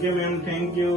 Thank you ma'am, thank you.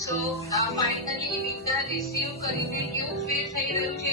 So finally visa receive કરીને કેવું feel થઈ રહ્યું છે?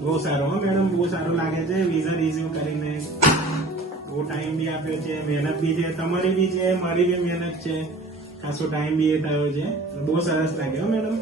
બહુ સારું હો મેડમ, બહુ સારું લાગે છે વિઝા રિસીવ કરીને. બહુ ટાઈમ બી આપ્યો છે, મહેનત બી છે, તમારી બી છે, મારી બી મહેનત છે, ખાસો ટાઈમ બી થયો છે. બહુ સરસ લાગ્યો મેડમ.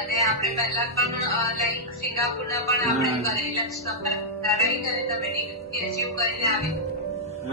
અને આપણે પહેલા પણ લાઈક સિંગાપુરના પણ આપણે કરેલા જ તમારા રાઈટ, અને તમે ડિગ્રી અચીવ કરીને આવી.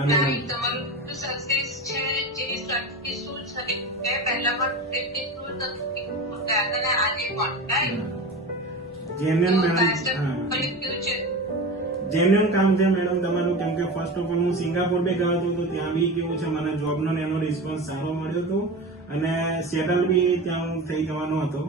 રાઈટ, તમારું સક્સેસ છે જે સક્સેસફુલ છે કે પહેલા પણ સક્સેસફુલ નથી ગયા અને આજે પણ રાઈટ. જેન્યુઅન કામ છે મેડમ તમારું, કેમ કે ફર્સ્ટ ઓફ ઓલ હું સિંગાપોર બી ગયો હતો તો ત્યાં બી કેવું છે મને જોબનો એનો રિસ્પોન્સ સારો મળ્યો હતો અને સેટલ બી ત્યાં હું થઈ જવાનો હતો.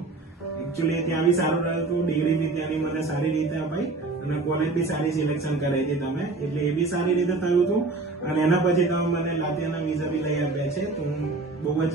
એકચ્યુઅલી ત્યાં બી સારું રહ્યું હતું, ડિગ્રી બી ત્યાંની મને સારી રીતે અપાઈ અને કોલેજ બી સારી સિલેક્શન કરાઈ હતી તમે, એટલે એ બી સારી રીતે થયું હતું. અને એના પછી તમે મને લાતિયાના વિઝા બી લઈ આપ્યા છે, તો હું બહુ જ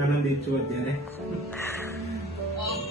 આનંદિત છું અત્યારે.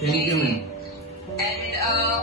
Thank you ma'am.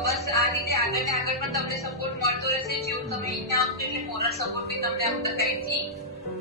બસ આ રીતે આગળ ને આગળ પણ તમને સપોર્ટ મળતો રહેશે. જેવું તમે અહીંયા આવશો એટલે મોરલ સપોર્ટ બી તમને આપતા કઈથી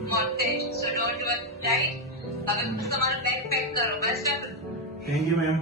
મળશે. સો ડોન્ટ વરી રાઈટ. હવે બસ તમારું બેગ પેક કરો. Best of. Thank you ma'am.